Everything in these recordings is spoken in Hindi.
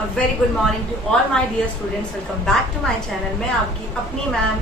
A very good morning to all my dear students. Welcome back to my channel. मैं आपकी अपनी मैम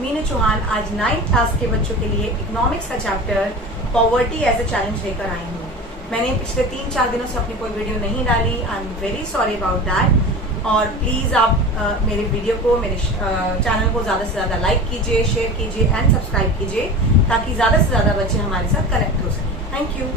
मीनू चौहान आज 9th क्लास के बच्चों के लिए इकोनॉमिक्स का chapter poverty as a challenge लेकर आई हूँ। मैंने पिछले 3-4 दिनों से अपनी कोई वीडियो नहीं डाली। I am very sorry about that. और प्लीज आप मेरे वीडियो को, मेरे चैनल को ज्यादा से ज्यादा लाइक कीजिए, शेयर कीजिए एंड सब्सक्राइब कीजिए ताकि ज्यादा से ज्यादा बच्चे हमारे साथ कनेक्ट हो सकें। Thank you.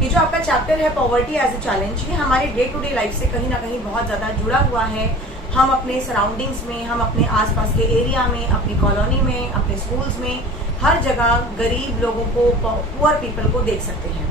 ये जो आपका चैप्टर है पॉवर्टी एज अ चैलेंज, ये हमारे डे टू डे लाइफ से कहीं ना कहीं बहुत ज्यादा जुड़ा हुआ है। हम अपने सराउंडिंग्स में, हम अपने आसपास के एरिया में, अपनी कॉलोनी में, अपने स्कूल्स में, हर जगह गरीब लोगों को, पुअर पीपल को देख सकते हैं।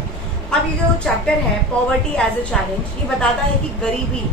अब ये जो चैप्टर है पॉवर्टी एज अ चैलेंज, ये बताता है कि गरीबी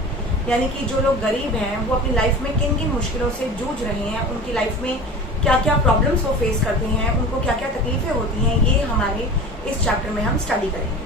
यानी कि जो लोग गरीब हैं वो अपनी लाइफ में किन किन मुश्किलों से जूझ रहे हैं, उनकी लाइफ में क्या क्या प्रॉब्लम्स वो फेस करते हैं, उनको क्या क्या तकलीफें होती हैं, ये हमारे इस चैप्टर में हम स्टडी करेंगे।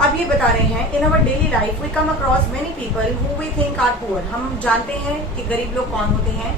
अब ये बता रहे हैं, in our daily life we come across many people who we think are poor. हम जानते हैं कि गरीब लोग कौन होते हैं,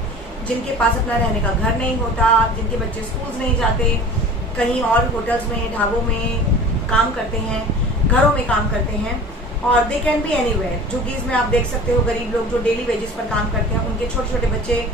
जिनके पास अपना रहने का घर नहीं होता, जिनके बच्चे स्कूल्स नहीं जाते, कहीं और होटल्स में, ढाबों में काम करते हैं, घरों में काम करते हैं, और दे कैन बी एनीवेयर। झुग्गीज में आप देख सकते हो गरीब लोग जो डेली वेजेस पर काम करते हैं, उनके छोटे छोटे बच्चे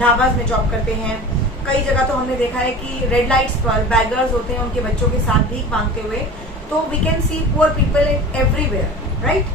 ढाबाज में जॉब करते हैं। कई जगह तो हमने देखा है कि रेड लाइट्स पर बैगर्स होते हैं उनके बच्चों के साथ भीख मांगते हुए। तो we can see poor people in everywhere, right.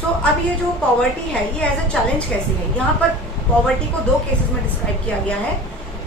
So अब ये जो पॉवर्टी है ये एज अ चैलेंज कैसी है, यहाँ पर पॉवर्टी को 2 केसेस में डिस्क्राइब किया गया है।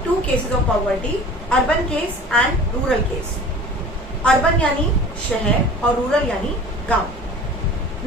2 cases of poverty, urban case and rural case. Urban यानी शहर और रूरल यानी गांव।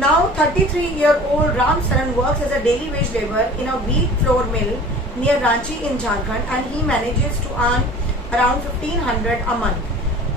Now 33-year-old Ram Saran works as a daily wage laborer in a wheat flour mill near Ranchi in Jharkhand and he manages to earn around 1500 a month.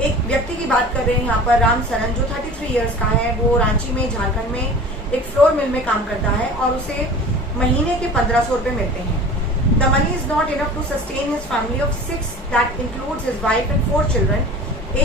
एक व्यक्ति की बात कर रहे हैं यहाँ पर, राम सरन, जो 33 इयर्स का है। वो रांची में, झारखंड में एक फ्लोर मिल में काम करता है और उसे महीने के 1500 रुपए मिलते हैं। The money is not enough to sustain his family of 6 that includes his wife and 4 children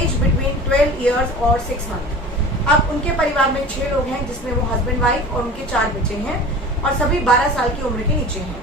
aged between 12 years और 6 months. अब उनके परिवार में 6 लोग हैं जिसमें वो हस्बैंड वाइफ और उनके 4 बच्चे हैं और सभी 12 साल की उम्र के नीचे हैं।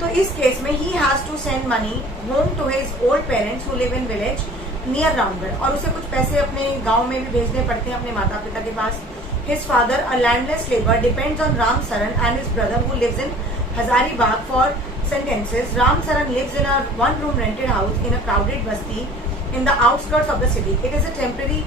तो इस केस में he has to send money home to his old parents who live in village near Ramgarh, और उसे कुछ पैसे अपने गांव में भी भेजने पड़ते हैं अपने माता पिता के पास। His father, a landless labour, depends on Ram Saran and his brother who lives in Hazaribagh for sentences. Ram Saran lives in a 1-room rented house in a crowded basti in the outskirts of the city. It is a temporary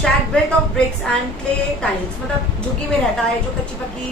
shack built of bricks and clay tiles. मतलब झुग्गी में रहता है, जो कच्ची पक्की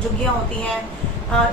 झुग्गियां होती हैं,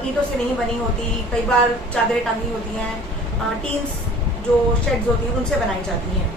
ईंटों से नहीं बनी होती, कई बार चादरें टांगी होती हैं, टीन्स जो शेड्स होती हैं उनसे बनाई जाती हैं।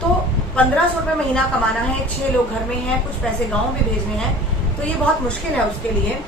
तो 1500 रुपए महीना कमाना है, 6 लोग घर में हैं, कुछ पैसे गाँव भी भेजने हैं, तो ये बहुत मुश्किल है उसके लिए।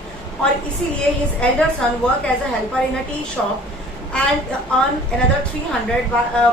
और इसीलिए his elder son work as a helper in a tea shop and earn another 300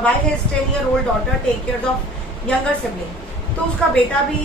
while his 10-year-old daughter take care of younger sibling. तो उसका बेटा भी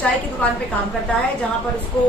चाय की दुकान पे काम करता है जहाँ पर उसको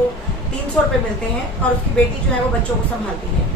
300 रुपए मिलते हैं और उसकी बेटी जो है वो बच्चों को संभालती है।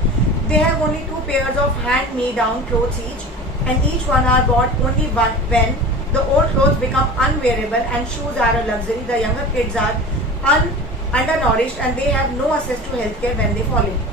They have only 2 pairs of hand-me-down clothes each and each one are bought only when the old clothes become unwearable and shoes are a luxury. The younger kids are undernourished and they have no access to healthcare when they fall ill.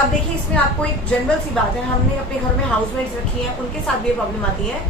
अब देखिए इसमें आपको एक जनरल सी बात है, हमने अपने घर में हाउसमेट्स रखी हैं, उनके साथ भी ये प्रॉब्लम आती है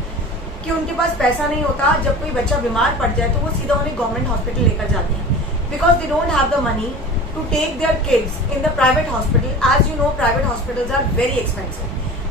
कि उनके पास पैसा नहीं होता। जब कोई बच्चा बीमार पड़ जाए तो वो सीधा उन्हें गवर्नमेंट हॉस्पिटल लेकर जाते हैं, because they don't have the money to take their kids in the private hospital. As you know private hospitals are very expensive,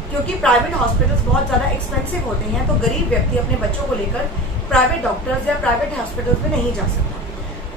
क्योंकि प्राइवेट हॉस्पिटल्स बहुत ज्यादा एक्सपेंसिव होते हैं। तो गरीब व्यक्ति अपने बच्चों को लेकर प्राइवेट डॉक्टर्स या प्राइवेट हॉस्पिटल्स में नहीं जा सकता।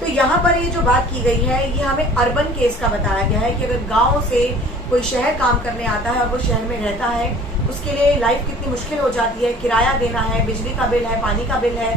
तो यहाँ पर ये जो बात की गई है ये हमें अर्बन केस का बताया गया है कि अगर गाँव से कोई शहर काम करने आता है और वो शहर में रहता है, उसके लिए लाइफ कितनी मुश्किल हो जाती है। किराया देना है, बिजली का बिल है, पानी का बिल है,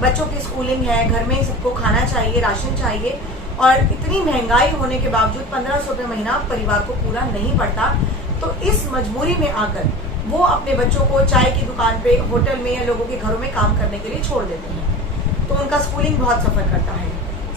बच्चों की स्कूलिंग है, घर में सबको खाना चाहिए, राशन चाहिए, और इतनी महंगाई होने के बावजूद 1500 रुपए महीना परिवार को पूरा नहीं पड़ता। तो इस मजबूरी में आकर वो अपने बच्चों को चाय की दुकान पे, होटल में या लोगों के घरों में काम करने के लिए छोड़ देते हैं, तो उनका स्कूलिंग बहुत सफर करता है।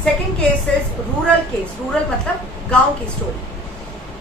Second case is rural case. Rural मतलब गाँव की story.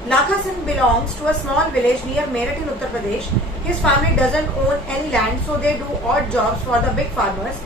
Lakha Singh belongs to a small village near Meerut in Uttar Pradesh. His family doesn't own any land, so they do odd jobs for the big farmers.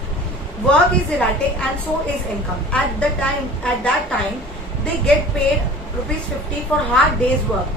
Work is erratic and so is income. At that time, they get paid ₹50 for hard days work.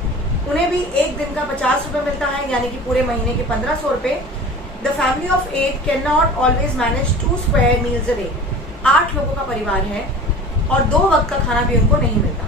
उन्हें भी एक दिन का 50 रुपए मिलता है, यानी कि पूरे महीने के 1500 रुपए। The family of 8 cannot always manage 2 square meals a day. 8 लोगों का परिवार है और 2 वक्त का खाना भी उनको नहीं मिलता।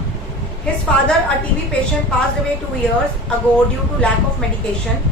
His father, a TB patient, passed away 2 years ago due to lack of medication.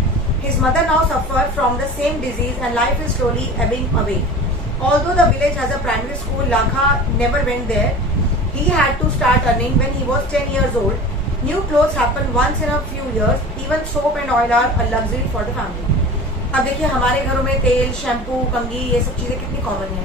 His mother now suffers from the same disease and life is slowly ebbing away. Although the village has a primary school, Lakha never went there. He had to start earning when he was 10 years old. New clothes happen once in a few years. Even soap and oil are a luxury for the family. अब देखिए हमारे घरों में तेल, शैम्पू, कंघी ये सब चीजें कितनी कॉमन है,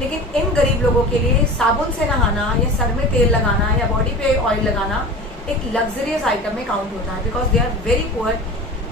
लेकिन इन गरीब लोगों के लिए साबुन से नहाना या सर में तेल लगाना या बॉडी पे ऑयल लगाना एक लग्जरियस आइटम में काउंट होता है, because they are very poor.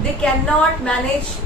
They can not manage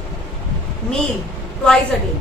meal twice a day.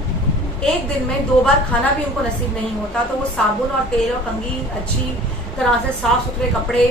एक दिन में 2 बार खाना भी उनको नसीब नहीं होता, तो वो साबुन और तेल और कंघी, अच्छी तरह से साफ सुथरे कपड़े,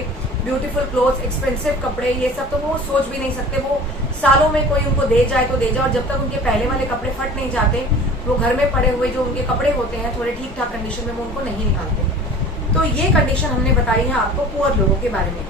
ब्यूटीफुल क्लोथ्स, एक्सपेंसिव कपड़े, ये सब तो वो सोच भी नहीं सकते. वो सालों में कोई उनको दे जाए तो दे जाए, और जब तक उनके पहले वाले कपड़े फट नहीं जाते वो घर में पड़े हुए जो उनके कपड़े होते हैं थोड़े ठीक ठाक कंडीशन में वो उनको नहीं निकालते. तो ये कंडीशन हमने बताई है आपको पुअर लोगों के बारे में,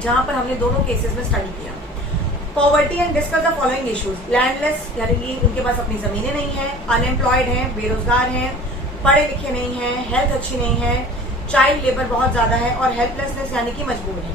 जहां पर हमने दोनों केसेस में स्टडी किया. Poverty and discuss the following issues. Landless, यानी कि उनके पास अपनी जमीनें नहीं है, अनएम्प्लॉयड हैं, बेरोजगार हैं, पढ़े लिखे नहीं हैं, हेल्थ अच्छी नहीं है, चाइल्ड लेबर बहुत ज्यादा है, और हेल्पलेसनेस यानी कि मजबूर है.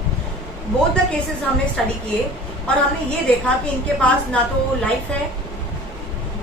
बोथ द केसेस हमने स्टडी किए और हमने ये देखा कि इनके पास ना तो लाइफ है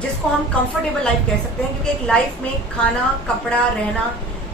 जिसको हम कंफर्टेबल लाइफ कह सकते हैं, क्योंकि एक लाइफ में खाना, कपड़ा, रहना,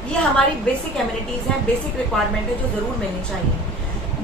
ये हमारी बेसिक एमिनिटीज हैं, बेसिक रिक्वायरमेंट है जो जरूर मिलनी चाहिए.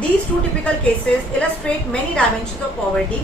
These two typical cases illustrate many dimensions of poverty,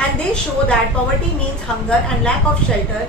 and they show that poverty means hunger and lack of shelter.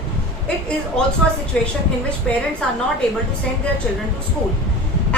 It is also a situation in which parents are not able to send their children to school.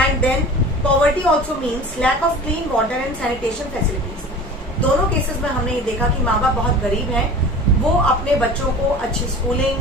And then poverty also means lack of clean water and sanitation facilities. दोनों केसेस में हमने ये देखा कि माँ बाप बहुत गरीब हैं, वो अपने बच्चों को अच्छी स्कूलिंग,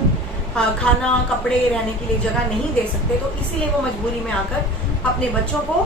खाना, कपड़े, रहने के लिए जगह नहीं दे सकते, तो इसीलिए वो मजबूरी में आकर अपने बच्चों को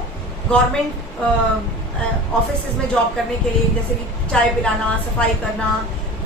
गवर्नमेंट ऑफिस में जॉब करने के लिए, जैसे कि चाय पिलाना, सफाई करना,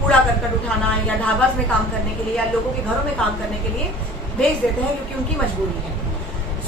कूड़ा करकट उठाना, या ढाबाज में काम करने के लिए, या लोगों के घरों में काम करने के लिए भेज देते हैं, क्योंकि उनकी मजबूरी है.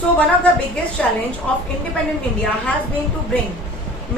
So one of the biggest challenge of independent India has been to bring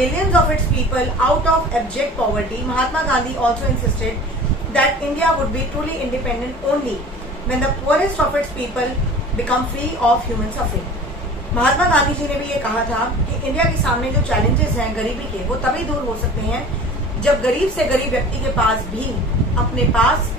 millions of its people out of abject poverty. Mahatma Gandhi also insisted that India would be truly independent only when the poorest of its people become free of human suffering. Mahatma Gandhi ji ने भी ये कहा था कि इंडिया के सामने जो चैलेंजेस हैं गरीबी के, वो तभी दूर हो सकते हैं जब गरीब से गरीब व्यक्ति के पास भी अपने पास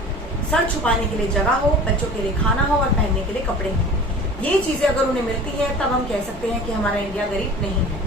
सर छुपाने के लिए जगह हो, बच्चों के लिए खाना हो और पहनने के लिए कपड़े हो. ये चीजें अगर उन्हें मिलती हैं तब हम कह सकते हैं कि हमारा इंडिया गरीब नहीं है.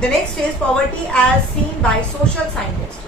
The next is poverty as seen by social scientist.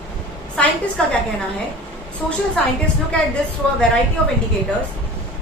Scientist का क्या कहना है? Social scientist look at this through a variety of indicators.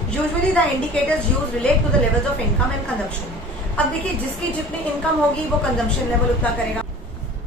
Usually the indicators use relate to the levels of income and consumption. अब देखिए, जिसकी जितनी इनकम होगी वो कंजम्पशन लेवल उतना करेगा.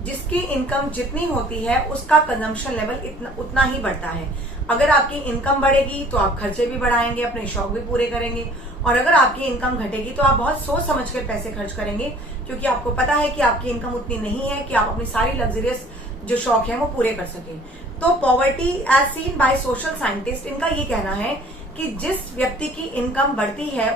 जिसकी इनकम जितनी होती है उसका कंजम्पशन लेवल उतना ही बढ़ता है. अगर आपकी इनकम बढ़ेगी तो आप खर्चे भी बढ़ाएंगे, अपने शौक भी पूरे करेंगे, और अगर आपकी इनकम घटेगी तो आप बहुत सोच समझ कर पैसे खर्च करेंगे, क्योंकि आपको पता है कि आपकी इनकम उतनी नहीं है कि आप अपनी सारी लग्जरियस जो शौक है वो पूरे कर सकें. तो poverty as seen by social scientist, इनका ये कहना है कि जिस व्यक्ति की इनकम बढ़ती है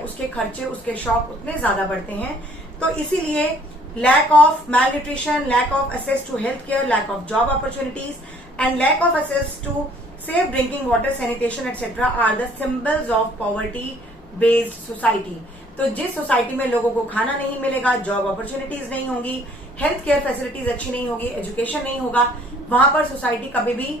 उसके खर्चे, उसके शौक उतने ज्यादा बढ़ते हैं. तो इसीलिए lack of malnutrition, lack of access to healthcare, lack of job opportunities, and lack of access to safe drinking water, sanitation, etc. are the symbols of poverty-based society. तो जिस सोसाइटी में लोगों को खाना नहीं मिलेगा, जॉब अपॉर्चुनिटीज नहीं होगी, हेल्थ केयर फैसिलिटीज अच्छी नहीं होगी, एजुकेशन नहीं होगा, वहां पर सोसाइटी कभी भी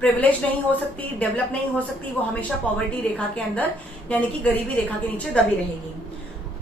प्रिविलेज नहीं हो सकती, डेवलप नहीं हो सकती. वो हमेशा पॉवर्टी रेखा के अंदर, यानी कि गरीबी रेखा के नीचे दबी रहेगी.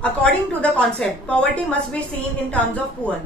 According to the concept, poverty must be seen in terms of poor.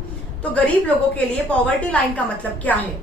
तो गरीब लोगों के लिए पॉवर्टी लाइन का मतलब क्या है?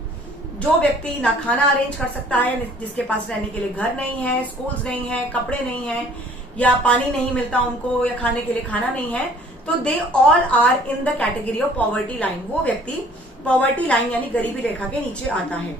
जो व्यक्ति ना खाना अरेंज कर सकता है, जिसके पास रहने के लिए घर नहीं है, स्कूल्स नहीं है, कपड़े नहीं है, या पानी नहीं मिलता उनको, या खाने के लिए खाना नहीं है, तो they all are in the category of poverty line. वो व्यक्ति पॉवर्टी लाइन यानी गरीबी रेखा के नीचे आता है.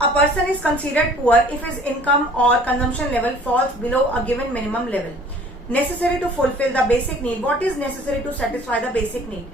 A person is considered poor if his income or consumption level falls below a given minimum level necessary to fulfill the basic need. What is necessary to satisfy the basic need?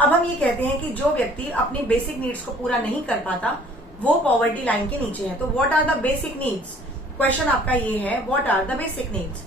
अब हम ये कहते हैं कि जो व्यक्ति अपनी बेसिक नीड्स को पूरा नहीं कर पाता वो पॉवर्टी लाइन के नीचे है. तो what are the basic needs? Question आपका ये है, what are the basic needs?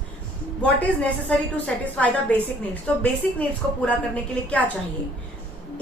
What is necessary to satisfy the basic needs? तो बेसिक नीड्स को पूरा करने के लिए क्या चाहिए?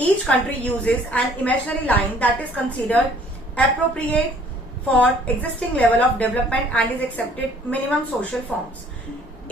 Each country uses an imaginary line that is considered appropriate for existing level of development and is accepted minimum social forms.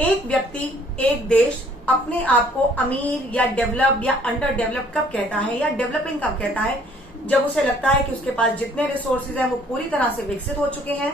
एक व्यक्ति, एक देश अपने आप को अमीर या डेवलप्ड या अंडर डेवलप्ड कब कहता है या डेवलपिंग कब कहता है? जब उसे लगता है कि उसके पास जितने रिसोर्सेज हैं वो पूरी तरह से विकसित हो चुके हैं,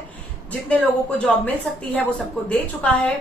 जितने लोगों को जॉब मिल सकती है वो सबको दे चुका है,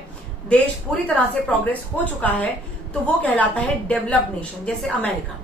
देश पूरी तरह से प्रोग्रेस हो चुका है, तो वो कहलाता है डेवलप्ड नेशन। जैसे अमेरिका।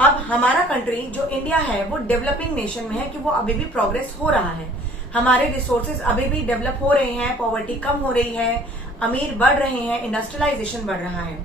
अब हमारा कंट्री जो इंडिया है वो डेवलपिंग नेशन में है कि वो अभी भी प्रोग्रेस हो रहा है, हमारे रिसोर्सेज अभी भी डेवलप हो रहे हैं, पॉवर्टी कम हो रही है, अमीर बढ़ रहे हैं, इंडस्ट्रियलाइजेशन बढ़ रहा है।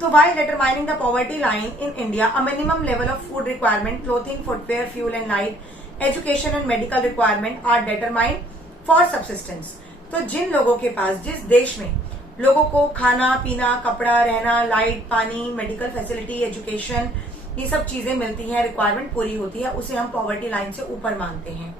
तो while determining the poverty line in India, a minimum level of food requirement, clothing, footwear, fuel and light, education and medical requirement are determined for subsistence. तो जिन लोगों के पास, जिस देश में लोगों को खाना पीना, कपड़ा, रहना, लाइट, पानी, मेडिकल फैसिलिटी, एजुकेशन, ये सब चीजें मिलती हैं, रिक्वायरमेंट पूरी होती है, उसे हम पॉवर्टी लाइन से ऊपर मानते हैं।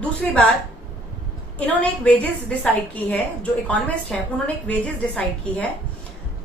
दूसरी बात, इन्होंने एक वेजेस डिसाइड की है, जो इकोनॉमिस्ट है उन्होंने एक वेजेस डिसाइड की है,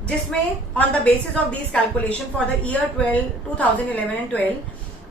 जिसमें on the basis of these calculation for the year 2011 and 12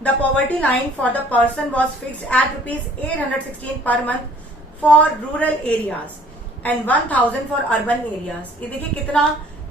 the poverty line for the person was fixed at ₹816 per month for rural areas and 1000 for urban areas. ये देखिए कितना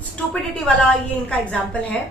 स्टूपिडिटी वाला ये इनका एग्जाम्पल है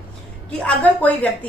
कि अगर कोई व्यक्ति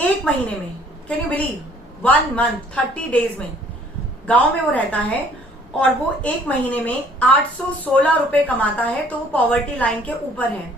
एक महीने में, can you believe, 1 month 30 days में गांव में वो रहता है और वो एक महीने में 816 रुपए कमाता है, तो वो पॉवर्टी लाइन के ऊपर है।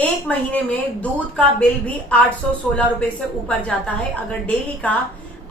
एक महीने में दूध का बिल भी 816 रुपए से ऊपर जाता है। अगर डेली का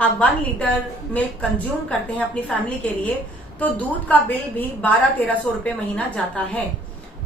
आप 1 लीटर मिल्क कंज्यूम करते हैं अपनी फैमिली के लिए, तो दूध का बिल भी 1200-1300 रुपए महीना जाता है।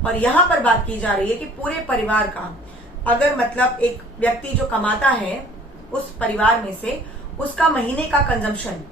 और यहाँ पर बात की जा रही है कि पूरे परिवार का, अगर मतलब एक व्यक्ति जो कमाता है उस परिवार में से उसका महीने का कंजम्पशन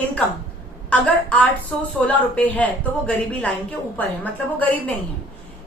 इनकम अगर 816 रुपए है तो वो गरीबी लाइन के ऊपर है, मतलब वो गरीब नहीं है।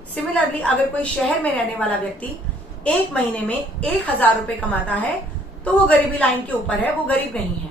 सिमिलरली अगर कोई शहर में रहने वाला व्यक्ति एक महीने में 1000 रुपए कमाता है तो वो गरीबी लाइन के ऊपर है, वो गरीब नहीं है।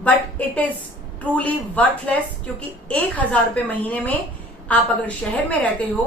But it is truly worthless, क्योंकि 1000 रुपए महीने में आप अगर शहर में रहते हो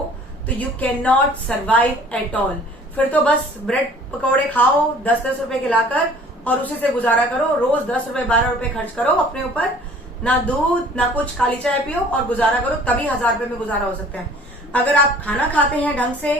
तो you can not survive at all. फिर तो बस ब्रेड पकौड़े खाओ 10-10 रुपए के लाकर और उसी से गुजारा करो, रोज 10 रुपए 12 रुपए खर्च करो अपने ऊपर, ना दूध ना कुछ, काली चाय पियो और गुजारा करो, तभी 1000 रुपए में गुजारा हो सकता है। अगर आप खाना खाते हैं ढंग से,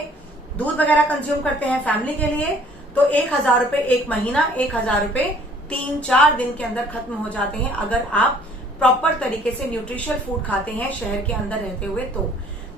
दूध वगैरह कंज्यूम करते हैं फैमिली के लिए, तो 1000 रुपए एक महीना, 1000 रुपए 3-4 दिन के अंदर खत्म हो जाते हैं अगर आप प्रॉपर तरीके से न्यूट्रिशियल फूड खाते हैं शहर के अंदर रहते हुए।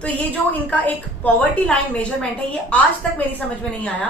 तो ये जो इनका एक पॉवर्टी लाइन मेजरमेंट है, ये आज तक मेरी समझ में नहीं आया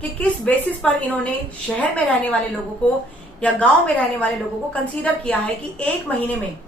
कि किस बेसिस पर इन्होंने शहर में रहने वाले लोगों को या गांव में रहने वाले लोगों को कंसीडर किया है कि एक महीने में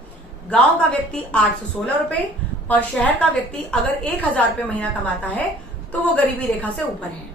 गांव का व्यक्ति 816 रुपए और शहर का व्यक्ति अगर 1000 रुपए महीना कमाता है तो वो गरीबी रेखा से ऊपर है।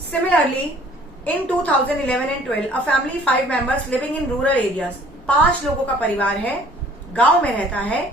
Similarly in 2011 and 12 a family 5 members living in rural areas, 5 लोगों का परिवार है, गांव में रहता है,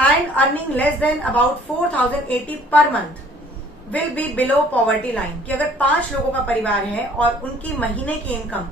and earning less than about 4080 per month will be below poverty line. कि अगर 5 लोगों का परिवार है और उनकी महीने की इनकम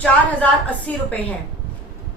4080 रुपए है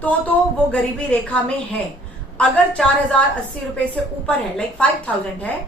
तो वो गरीबी रेखा में है। अगर 4080 रुपए से ऊपर है, लाइक 5000 है,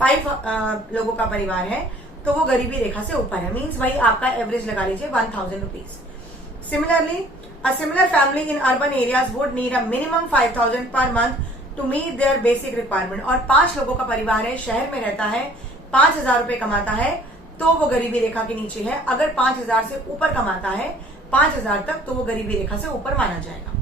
5 लोगों का परिवार है, तो वो गरीबी रेखा से ऊपर है। मीन्स भाई आपका एवरेज लगा लीजिए 1000 rupees. Similarly a similar family in urban areas would need a minimum 5000 पर month to meet their basic requirement. और 5 लोगों का परिवार है, शहर में रहता है, 5000 रुपए कमाता है, तो वो गरीबी रेखा के नीचे है। अगर 5000 से ऊपर कमाता है, 5000 तक, तो वो गरीबी रेखा से ऊपर माना जाएगा।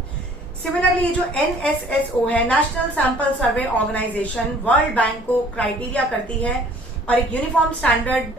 सिमिलरली जो NSSO है, national sample survey organization, world bank को क्राइटेरिया करती है और एक uniform standard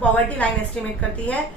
poverty line estimate करती है,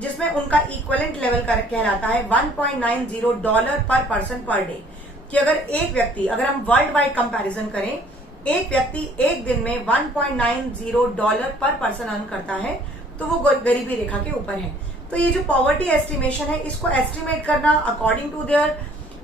जिसमें उनका इक्विवेलेंट लेवल कहलाता है $1.90 पर पर्सन पर डे। कि अगर एक व्यक्ति, अगर हम वर्ल्ड वाइड कंपैरिजन करें, एक व्यक्ति एक दिन में $1.90 पर पर्सन अर्न करता है तो वो गरीबी रेखा के ऊपर है। तो ये जो पॉवर्टी एस्टिमेशन है, इसको एस्टिमेट करना according to their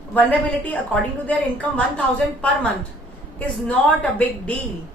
vulnerability, according to their income 1000 पर month is not a big deal.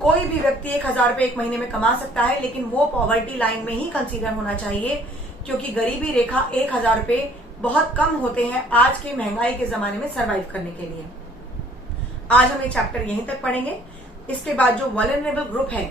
कोई भी व्यक्ति 1000 रुपए एक महीने में कमा सकता है, लेकिन वो पॉवर्टी लाइन में ही कंसीडर होना चाहिए, क्योंकि गरीबी रेखा 1000 रुपए बहुत कम होते हैं आज के महंगाई के जमाने में सर्वाइव करने के लिए। आज हम ये चैप्टर यहीं तक पढ़ेंगे। इसके बाद जो वल्नरेबल ग्रुप है,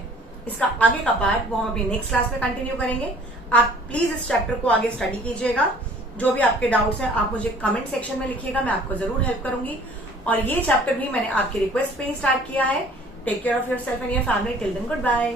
इसका आगे का पार्ट वो हम अपनी नेक्स्ट क्लास में कंटिन्यू करेंगे। आप प्लीज इस चैप्टर को आगे स्टडी कीजिएगा। जो भी आपके डाउट्स हैं आप मुझे कमेंट सेक्शन में लिखिएगा, मैं आपको जरूर हेल्प करूंगी। और ये चैप्टर भी मैंने आपकी रिक्वेस्ट पे ही स्टार्ट किया है। Take care of yourself and your family. Till then good bye.